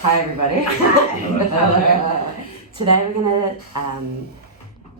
Hi everybody. Hello. Today we're going to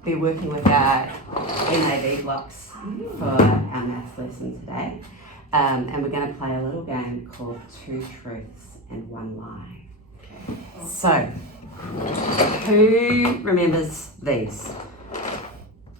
be working with our MAB blocks for our maths lesson today. And we're going to play a little game called Two Truths and One Lie. So, who remembers these?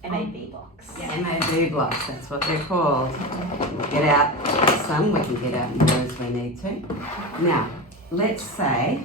MAB blocks. Yeah. MAB blocks, that's what they're called. We'll get out some, we can get out more as we need to. Now, let's say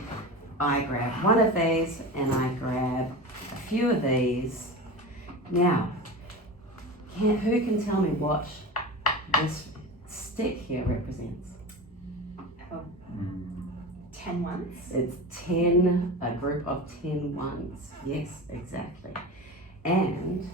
I grab one of these and I grab a few of these. Now, who can tell me what this stick here represents? 10 ones. It's 10, a group of 10 ones. Yes, exactly. And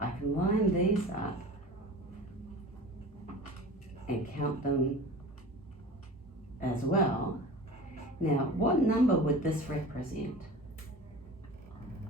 I can line these up and count them as well. Now, what number would this represent?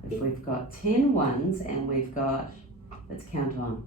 If we've got 10 ones and we've got, let's count on,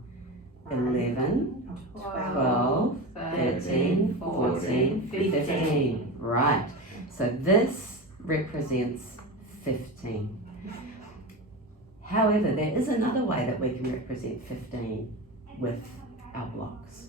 11, 12, 13, 14, 15. Right. So this represents 15. However, there is another way that we can represent 15 with our blocks.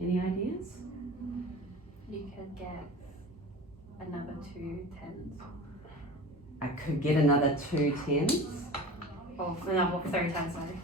Any ideas? You could get another 2 tens. I could get another 2 10s. Or another 3 tens, sorry.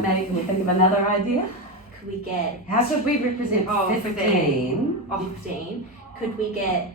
Maybe can we think of another idea? Could we get How should we represent 15? 15? Could we get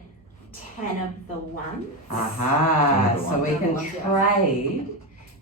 10 of the ones? Aha, so we can ones, yeah. trade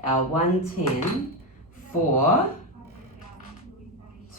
our 110 for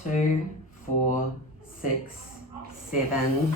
2, 4, 6, 7,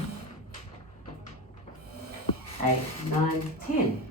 8, 9, 10.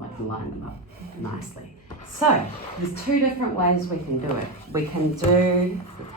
I can line them up nicely. So, there's 2 different ways we can do it. We've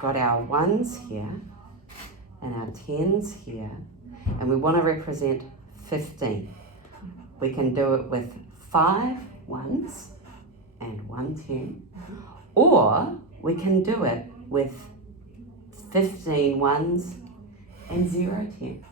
got our 1s here and our 10s here, and we want to represent 15. We can do it with 5 1s and 1 10, or we can do it with 15 1s and 0 10s.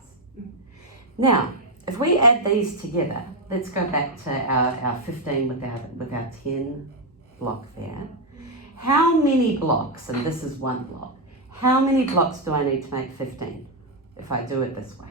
Now, if we add these together, let's go back to our 15 with our 10 block there. How many blocks, and this is one block, how many blocks do I need to make 15 if I do it this way?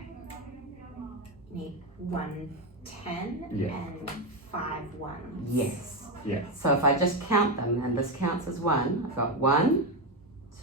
You need 1 10 and 5 ones. Yes. Yeah. So if I just count them, and this counts as 1, I've got 1,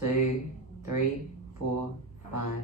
2, 3, 4, 5,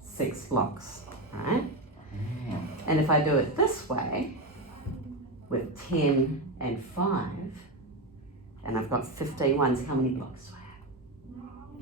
6 blocks, right? And if I do it this way, with 10 and 5, and I've got 15 ones, how many blocks do I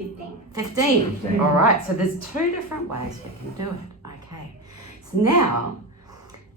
have? 15. 15. All right, so there's 2 different ways we can do it. Okay. So now,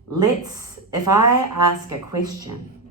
if I ask a question,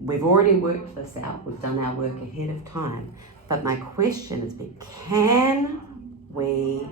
we've already worked this out, we've done our work ahead of time, but my question is, can we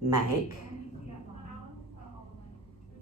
make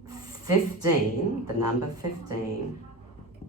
15, the number 15,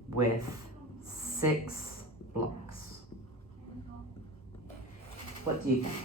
with 6 blocks? What do you think?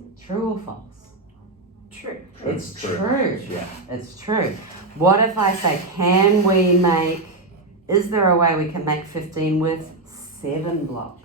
Is it true or false? True. It's true. Yeah. It's true. What if I say, is there a way we can make 15 with 7 blocks?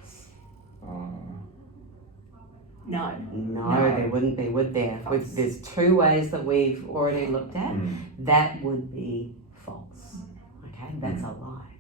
No. No, there wouldn't be, would there? There's 2 ways that we've already looked at. That would be false. Okay, that's a lie.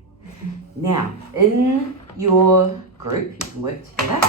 Now, in your group, you can work together.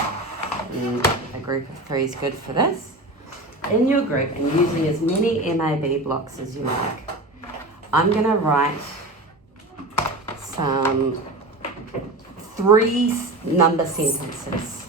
A group of 3 is good for this. In your group, and using as many MAB blocks as you like, I'm going to write some 3 number sentences.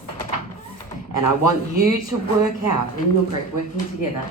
And I want you to work out, in your group, working together,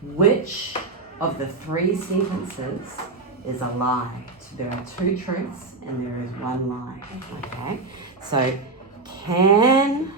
which of the 3 sentences is a lie. There are 2 truths and there is 1 lie. Okay? So, can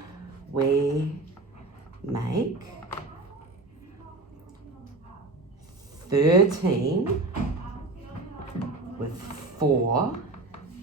we make 13 with 4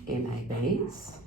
MABs?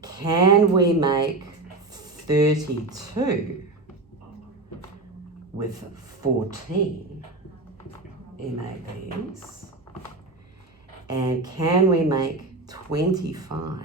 Can we make 32 with 14 MABs? And can we make 25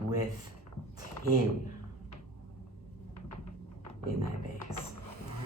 with 10 MABs?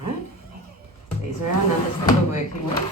Alright, these are our numbers that we're working with.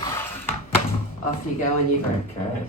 Off you go and you go. Okay.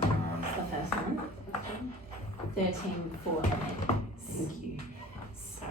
That's the first one. 13 for MABs. Thank you. So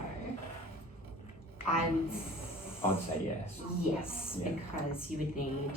I would I'd say yes. yes, Yeah. because you would need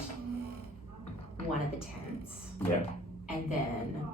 one of the tens Yeah. and then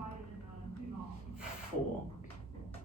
4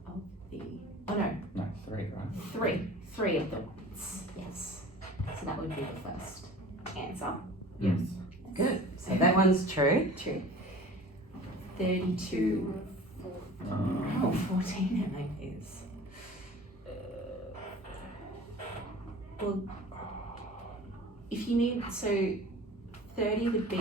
of the No, 3, right? three of the ones. Yes. So that would be the first answer. Yes. Good. So that one's true. True. 32. Oh, 14 MABs. Well, if you need, so 30 would be,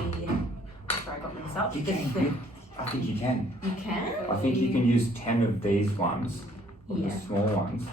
Sorry, I got mixed up. You can. I think you can. you can? I think you can use 10 of these ones, or Yeah. the small ones.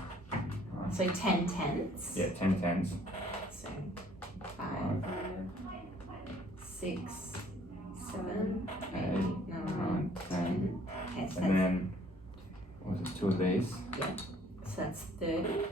So 10 tens. Yeah, 10 tens. So 5, 6, 7, 8, 9, 10. Okay, so And then, what was it, 2 of these, so that's 30.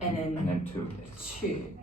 And and then then 2 of these. 2.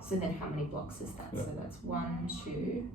So then how many blocks is that? Yeah. So that's 1, 2,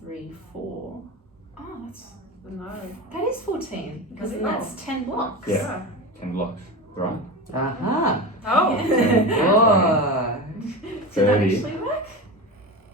3, 4. Oh, that's, No. that is 14. Because then Oh. that's 10 blocks. Yeah. 10 blocks, right? Aha. Oh. Oh. Did that 30. actually work?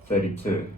32.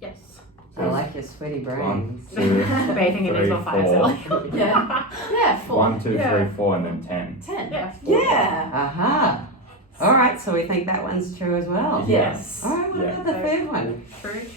Yes. I like your sweaty brains. 1, 2, The bathing image 3, on fire 4. cell. Yeah. Yeah, 4. 1, 2, Yeah. 3, 4, and then 10. 10. Yeah. Yeah. Aha. All right, so we think that one's true as well. Yes. All right, what Yeah. about the third one?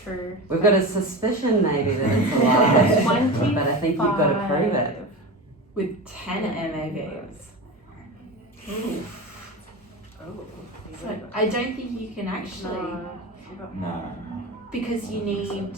True. We've got a suspicion maybe that it's a lie, 25. but I think you've got to prove it. With 10 MABs. Ooh. Oh. So I don't think you can actually, No. because you need,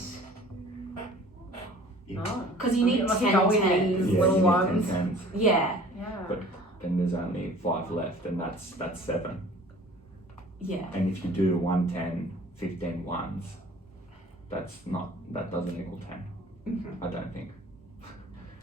No. because you need Unless 10 you go with tens. these Yeah, little you need ones. 10 tens. Yeah. Yeah. But then there's only 5 left, and that's 7. Yeah. And if you do 1, 10, 15 ones, that doesn't equal 10. Mhm. I don't think.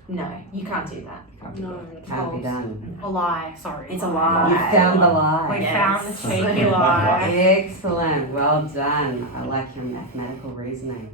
No, you can't do that. You can't do No. that. Can't be done. A lie. Sorry. It's a lie. You found the We lie. Yes. found the cheeky lie. Excellent, well done. I like your mathematical reasoning.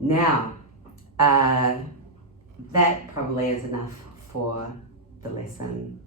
Now, that probably is enough for the lesson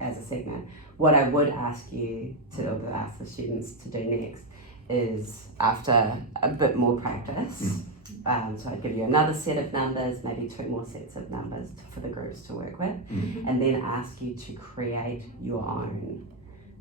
as a segment. What I would ask you to, or ask the students to do next, is after a bit more practice, so I'd give you another set of numbers, maybe 2 more sets of numbers for the groups to work with, and then ask you to create your own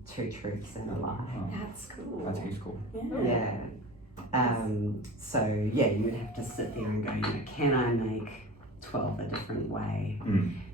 2 truths and a lie. Oh, That's cool. that's cool. Yeah. Yeah. So yeah, you'd have to sit there and go, can I make 12 a different way?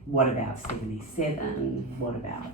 What about 77? What about,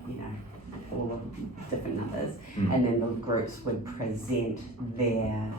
all of the different numbers? And then the groups would present their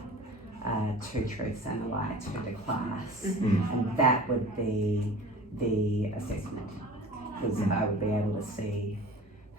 2 truths and a lie to the class. And that would be the assessment. Because I would be able to see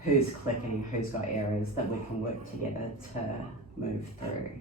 who's clicking, who's got errors that we can work together to move through.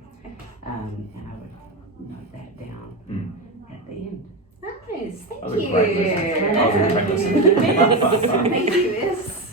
And I would note that down at the end. Nice. Thank That was a you. great lesson. That was a great lesson. Thank you, Miss.